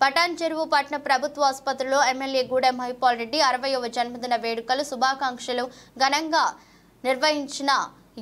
పటాన్ చెరువు పట్టణ ప్రభుత్వ ఆసుపత్రిలో ఎమ్మెల్యే గూడెం మహిపాల్ రెడ్డి 60వ జన్మదిన వేడుకలు శుభాకాంక్షలు ఘనంగా నిర్వహించిన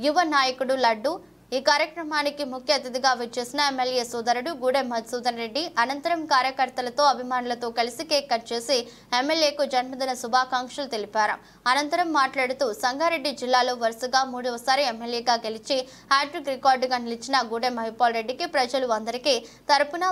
యువ నాయకుడు లడ్డు ఈ కార్యక్రమానికి ముఖ్య అతిథిగా విచ్చేసిన ఎమ్మెల్యే సోదరుడు గూడెం మధుసూదన్ రెడ్డి అనంతరం కార్యకర్తలతో అభిమానులతో కలిసి కేక్ కట్ చేసి ఎమ్మెల్యేకు జన్మదిన శుభాకాంక్షలు తెలిపారు. అనంతరం మాట్లాడుతూ సంగారెడ్డి జిల్లాలో వరుసగా 3వసారి ఎమ్మెల్యేగా గెలిచి హ్యాట్రిక్ రికార్డుగా నిలిచిన గూడెం మహిపాల్ రెడ్డికి ప్రజలు అందరికీ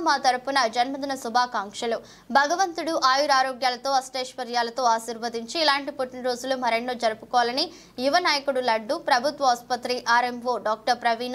మా తరపున జన్మదిన శుభాకాంక్షలు. భగవంతుడు ఆయురారోగ్యాలతో అష్టైశ్వర్యాలతో ఆశీర్వదించి ఇలాంటి పుట్టినరోజులు మరెన్నో జరుపుకోవాలని యువ నాయకుడు లడ్డు ప్రభుత్వ ఆసుపత్రి ఆర్ఎంఓ డాక్టర్ ప్రవీణ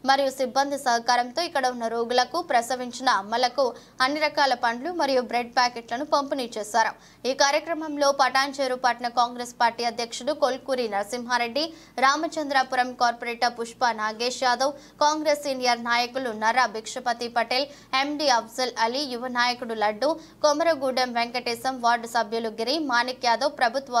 మరియు సిబ్బంది సహకారంతో ఇక్కడ ఉన్న రోగులకు ప్రసవించిన అమ్మలకు అన్ని రకాల పండ్లు మరియు బ్రెడ్ ప్యాకెట్లను పంపిణీ చేశారు. ఈ కార్యక్రమంలో పటాన్ చెరువు పట్టణ కాంగ్రెస్ పార్టీ అధ్యక్షుడు కొల్కూరి నరసింహారెడ్డి, రామచంద్రాపురం కార్పొరేటర్ పుష్ప నాగేష్ యాదవ్, కాంగ్రెస్ సీనియర్ నాయకులు నర్రా భిక్షపతి పటేల్, ఎండి అఫ్జల్ అలీ, యువ నాయకుడు లడ్డు, కొమరగూడెం వెంకటేశం, వార్డు సభ్యులు గిరి, మాణిక్ యాదవ్, ప్రభుత్వ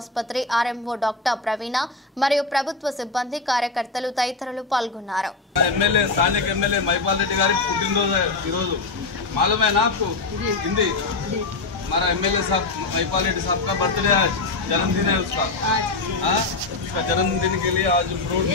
ఆసుపత్రి ఆర్ఎంఓ డాక్టర్ ప్రవీణ మరియు ప్రభుత్వ సిబ్బంది కార్యకర్తలు తదితరులు పాల్గొన్నారు. एमएलए स्थानिक एमएलए महिपाल रेड्डी गारी पुट्टिनरोजु मालूम है ना आपको? हिंदी हमारा एमएलए साहब महिपाल रेड्डी साहब का बर्थडे आज जन्मदिन है उसका जन्मदिन के लिए आज फ्रूट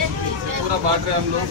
पूरा बांट रहे हम लोग।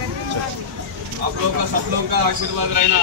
आप लोग का सब लोग का आशीर्वाद रहना।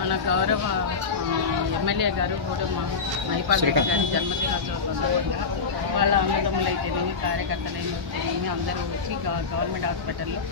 మన గౌరవ ఎమ్మెల్యే గారు గూడెం మహిపాల్ రెడ్డి గారి జన్మదినోత్సవ సందర్భంగా వాళ్ళ అన్నదమ్ములైతేనేమి కార్యకర్తలైతేనేమి అందరూ వచ్చి గవర్నమెంట్ హాస్పిటల్లో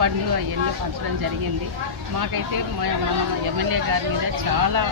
పండ్లు అవన్నీ పంచడం జరిగింది. మాకైతే మన ఎమ్మెల్యే గారి మీద చాలా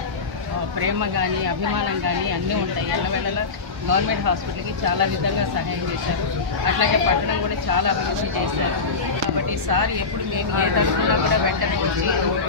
ప్రేమ కానీ అభిమానం కానీ అన్నీ ఉంటాయి. ఎల్లవేళలా గవర్నమెంట్ హాస్పిటల్కి చాలా విధంగా సహాయం చేశారు. అట్లాగే పట్టణం కూడా చాలా అభివృద్ధి చేశారు. కాబట్టి సార్ ఎప్పుడు మేము ఏ తరఫున కూడా వెంటనే వచ్చి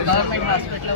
గవర్నమెంట్ హాస్పిటల్లో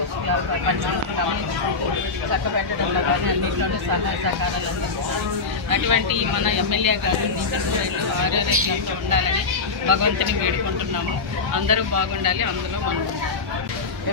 పరిస్థితులు గమనించుకుంటూ చక్కబెట్టడంలో కానీ అన్నింటిలోనే సహాయ సహకారాలు అందిస్తారు. అటువంటి మన ఎమ్మెల్యే గారు నిజంగా ఆరోగ్యంతో ఉండాలని భగవంతుని వేడుకుంటున్నాము. అందరూ బాగుండాలి. అందులో మనం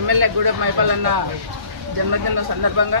ఎమ్మెల్యే గూడెం మహిపాల్ అన్న జన్మదినం సందర్భంగా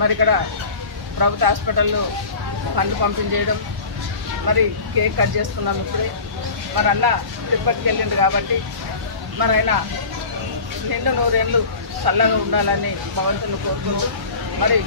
మరి ఇక్కడ ప్రభుత్వ హాస్పిటల్లో పండ్లు పంపిణీ చేయడం, మరి కేక్ కట్ చేసుకున్నాం. ఇప్పుడే మరి అన్న తిరుపతికి వెళ్ళిండు కాబట్టి మరి ఆయన నిండు 100 ఏళ్ళు చల్లగా ఉండాలని భగవంతుని కోరుకుంటూ మరి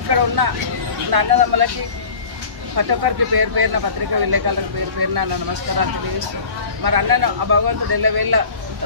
ఇక్కడ ఉన్న అన్నదమ్ములకి ప్రతి ఒక్కరికి పేరు పేరున పత్రికా విలేకరులకు పేరు పేరున నమస్కారాలు తెలియజేస్తూ మరి అన్నను ఆ భగవంతుడు ఎల్లవేళ్ళ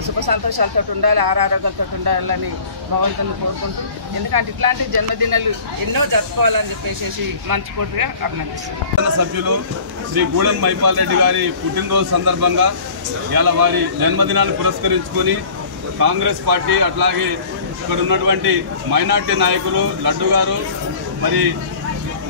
సుఖ సంతోషాలతో ఉండాలి, ఆరోగ్యాలతో ఉండాలని భగవంతుని కోరుకుంటూ, ఎందుకంటే ఇట్లాంటి జన్మదినాలు ఎన్నో జరుపుకోవాలని చెప్పేసి మనస్ఫూర్తిగా అభినందిస్తాను. సభ్యులు శ్రీ గూడెం మహిపాల్ రెడ్డి గారి పుట్టినరోజు సందర్భంగా ఇలా వారి జన్మదినాన్ని పురస్కరించుకొని కాంగ్రెస్ పార్టీ అట్లాగే ఇక్కడ ఉన్నటువంటి మైనార్టీ నాయకులు లడ్డు గారు మరి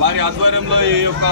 వారి ఆధ్వర్యంలో ఈ యొక్క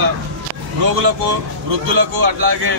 రోగులకు, వృద్ధులకు అట్లాగే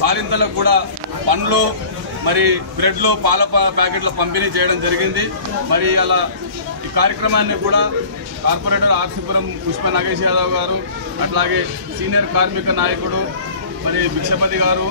బాలింతలకు కూడా పండ్లు మరి బ్రెడ్లు, పాల ప్యాకెట్ల పంపిణీ చేయడం జరిగింది. మరి అలా ఈ కార్యక్రమాన్ని కూడా కార్పొరేటర్ ఆర్సీపురం పుష్ప నాగేష్ యాదవ్ గారు, అట్లాగే సీనియర్ కార్మిక నాయకుడు మరి భిక్షపతి గారు,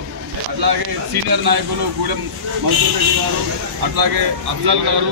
అట్లాగే సీనియర్ నాయకులు గూడెం మధుసూదన్ రెడ్డి గారు, అట్లాగే అఫ్జల్ గారు,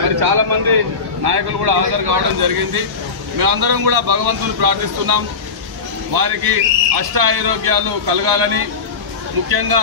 మరి చాలామంది నాయకులు కూడా హాజరు కావడం జరిగింది. మేమందరం కూడా భగవంతుని ప్రార్థిస్తున్నాం వారికి అష్టారోగ్యాలు కలగాలని. ముఖ్యంగా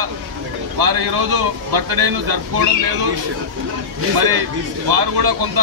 వారు ఈరోజు బర్త్డేను జరుపుకోవడం లేదు. మరి వారు కూడా కొంత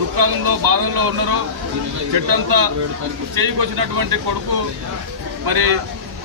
దుఃఖంలో బాధల్లో ఉన్నారు. చెట్టంతా చేయికొచ్చినటువంటి కొడుకు మరి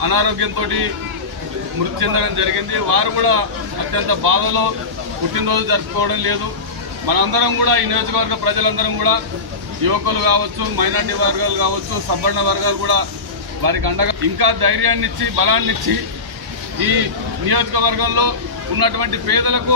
అనారోగ్యంతో మృతి చెందడం జరిగింది. వారు కూడా అత్యంత బాధలో పుట్టినరోజు జరుపుకోవడం లేదు. మనందరం కూడా ఈ నియోజకవర్గ ప్రజలందరం కూడా యువకులు కావచ్చు, మైనార్టీ వర్గాలు కావచ్చు, సబ్బండ వర్గాలు కూడా వారికి అండగా ఇంకా ధైర్యాన్ని ఇచ్చి బలాన్ని ఇచ్చి ఈ నియోజకవర్గంలో ఉన్నటువంటి పేదలకు,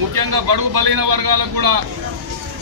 ముఖ్యంగా బడుగు బలహీన వర్గాలకు కూడా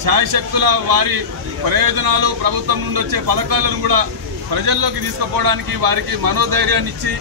ఛాయశక్తుల వారి ప్రయోజనాలు, ప్రభుత్వం నుండి వచ్చే పథకాలను కూడా ప్రజల్లోకి తీసుకుపోవడానికి వారికి మనోధైర్యాన్ని ఇచ్చి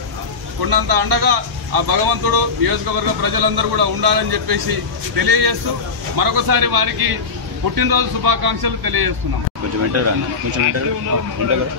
కొండంత అండగా ఆ భగవంతుడు నియోజకవర్గ ప్రజలందరూ కూడా ఉండాలని చెప్పేసి తెలియజేస్తూ మరొకసారి వారికి పుట్టినరోజు శుభాకాంక్షలు తెలియజేస్తున్నాం. కొంచెం వింటారా అన్న? కొంచెం వింటారు ఉంటారు కదా,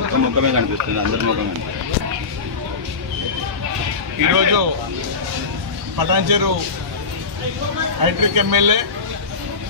ఒక్క ముఖమే కనిపిస్తుంది, అందరి ముఖమే. ఈరోజు పటాన్ చెరువు హ్యాట్రిక్ ఎమ్మెల్యే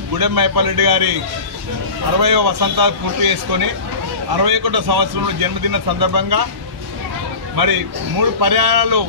గూడెం మహిపాల్ రెడ్డి గారి 60వ వసంతాలు పూర్తి చేసుకొని 61వ సంవత్సరంలో జన్మదిన సందర్భంగా మరి 3 పర్యాయాలు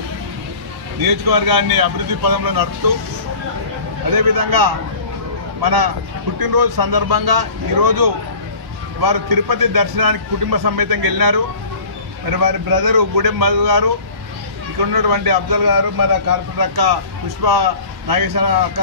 నియోజకవర్గాన్ని అభివృద్ధి పదంలో నడుపుతూ అదేవిధంగా మన పుట్టినరోజు సందర్భంగా ఈరోజు వారు తిరుపతి దర్శనానికి కుటుంబ సమేతంగా వెళ్ళినారు. మరి వారి బ్రదరు గూడెం మధు గారు, ఇక్కడ ఉన్నటువంటి అఫ్జల్ గారు, మన కార్పొరేటర్ అక్క పుష్ప నాగేశ్వర అక్క,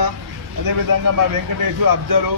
అదేవిధంగా మా వెంకటేష్, అఫ్జలు,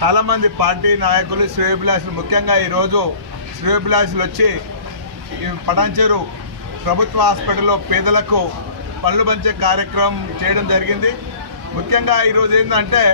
చాలామంది పార్టీ నాయకులు, శ్రేయోభిలాషులు, ముఖ్యంగా ఈరోజు శ్రేయోభిలాషులు వచ్చి ఈ పటాన్చెరు ప్రభుత్వ హాస్పిటల్లో పేదలకు పళ్ళు పంచే కార్యక్రమం చేయడం జరిగింది. ముఖ్యంగా ఈరోజు ఏంటంటే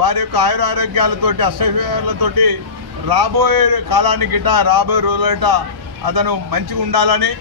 వారి యొక్క ఆయురారోగ్యాలతోటి అష్టైశ్వర్యాలతోటి రాబోయే కాలానికి గిట్ట రాబోయే రోజులట అతను మంచిగా ఉండాలని,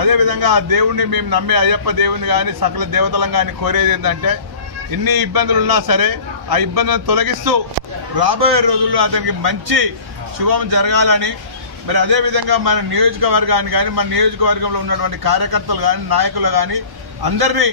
అదేవిధంగా ఆ దేవుణ్ణి మేము నమ్మే అయ్యప్ప దేవుని కానీ సకల దేవతలను కానీ కోరేది ఏంటంటే ఎన్ని ఇబ్బందులు ఉన్నా సరే ఆ ఇబ్బందులను తొలగిస్తూ రాబోయే రోజుల్లో అతనికి మంచి శుభం జరగాలని, మరి అదేవిధంగా మన నియోజకవర్గాన్ని కానీ మన నియోజకవర్గంలో ఉన్నటువంటి కార్యకర్తలు కానీ నాయకులు కానీ అందరినీ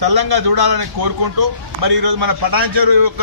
చల్లంగా చూడాలని కోరుకుంటూ మరి ఈరోజు మన పటాన్చెరు యొక్క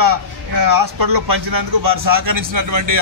హాస్పిటల్లో పంచినందుకు వారు సహకరించినటువంటి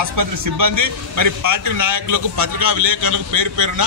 ఆసుపత్రి సిబ్బంది, మరి పార్టీ నాయకులకు, పత్రికా విలేకరులకు పేరు పేరున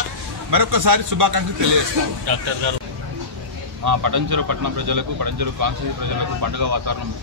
మరొకసారి శుభాకాంక్షలు తెలియజేస్తాం. డాక్టర్ గారు పటాన్చెరు పట్టణ ప్రజలకు, పటాన్చెరు కాన్స్టిట్యూన్సీ ప్రజలకు పండుగ వాతావరణం.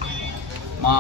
మా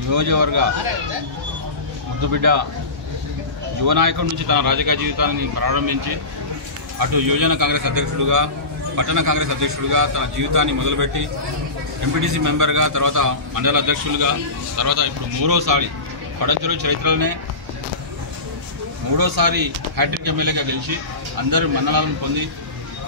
నియోజకవర్గ ముద్దుబిడ్డ యువ నాయకుడి నుంచి తన రాజకీయ జీవితాన్ని ప్రారంభించి అటు యువజన కాంగ్రెస్ అధ్యక్షుడుగా, పట్టణ కాంగ్రెస్ అధ్యక్షుడిగా తన జీవితాన్ని మొదలుపెట్టి ఎంపీటీసీ మెంబర్గా, తర్వాత మండల అధ్యక్షులుగా, తర్వాత ఇప్పుడు 3వసారి పటాన్చెరు చరిత్రలోనే 3వసారి హ్యాట్రిక్ ఎమ్మెల్యేగా గెలిచి అందరి మన్ననలను పొంది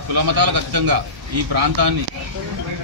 కులమతాలకు అతీతంగా ఈ ప్రాంతాన్ని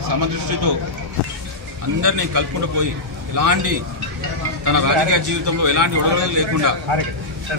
సమదృష్టితో అందరినీ కలుపుకుంటూ పోయి ఎలాంటి తన రాజకీయ జీవితంలో ఎలాంటి ఒడగడలు లేకుండా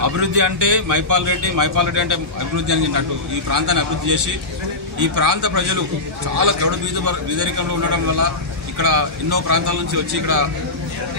అభివృద్ధి అంటే మైపాల్ రెడ్డి అంటే అభివృద్ధి అన్నట్టు ఈ ప్రాంతాన్ని అభివృద్ధి చేసి ఈ ప్రాంత ప్రజలు చాలా క్రౌడ బీదరికంలో ఉండడం వల్ల ఇక్కడ ఎన్నో ప్రాంతాల నుంచి వచ్చి ఇక్కడ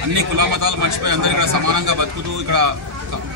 అన్ని కులమతాలు మర్చిపోయి అందరూ ఇక్కడ సమానంగా బతుకుతూ ఇక్కడ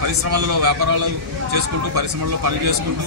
పరిశ్రమలలో వ్యాపారాలు చేసుకుంటూ పరిశ్రమల్లో పని చేసుకుంటూ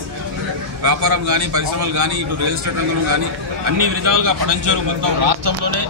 వ్యాపారం కానీ పరిశ్రమలు కానీ ఇటు రియల్ ఎస్టేట్ రంగంలో కానీ అన్ని విధాలుగా పటాన్చెరు మొత్తం రాష్ట్రంలోనే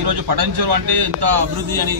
ఈరోజు పటాన్చెరు అంటే ఇంత అభివృద్ధి అని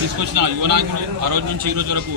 తీసుకొచ్చిన యువ నాయకుడు ఆ రోజు నుంచి ఈ రోజు వరకు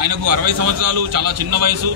ఆయనకు 60 సంవత్సరాలు చాలా చిన్న వయసు.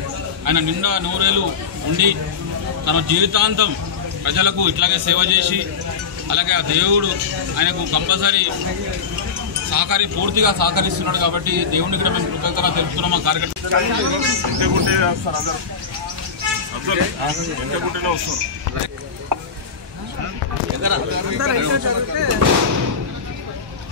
ఆయన నిండా 100 ఏళ్ళు ఉండి తన జీవితాంతం ప్రజలకు ఇట్లాగే సేవ చేసి అలాగే ఆ దేవుడు ఆయనకు కంపల్సరీ పూర్తిగా సహకరిస్తున్నాడు కాబట్టి దేవుడికి కూడా మేము కృతజ్ఞతలు తెలుపుతున్నాం. మా కార్యకర్తలు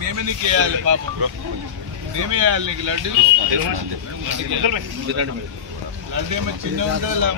మేమే నీకు వేయాలి పాపం, మేమే వేయాలి నీకు లడ్డు. లడ్డు ఏమో చిన్న ఉంటుందా?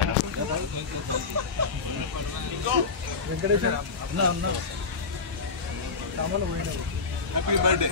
హ్యాపీ బర్త్డే,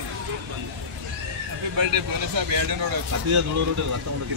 హ్యాపీ బర్త్డే బోనస్ సాబ్ ఏడనోడు సత్య దూడరోడు రత్తం ఉండదు.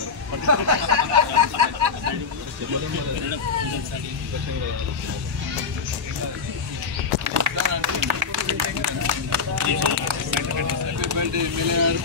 హ్యాపీ బర్త్డే ఎమ్మెల్యే గారు.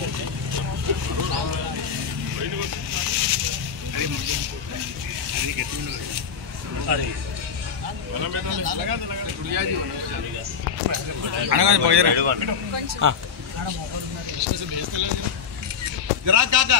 जरा काका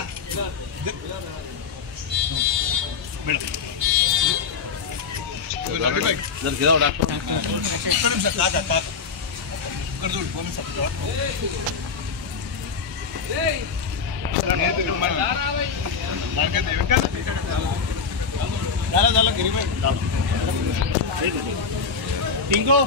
टिंको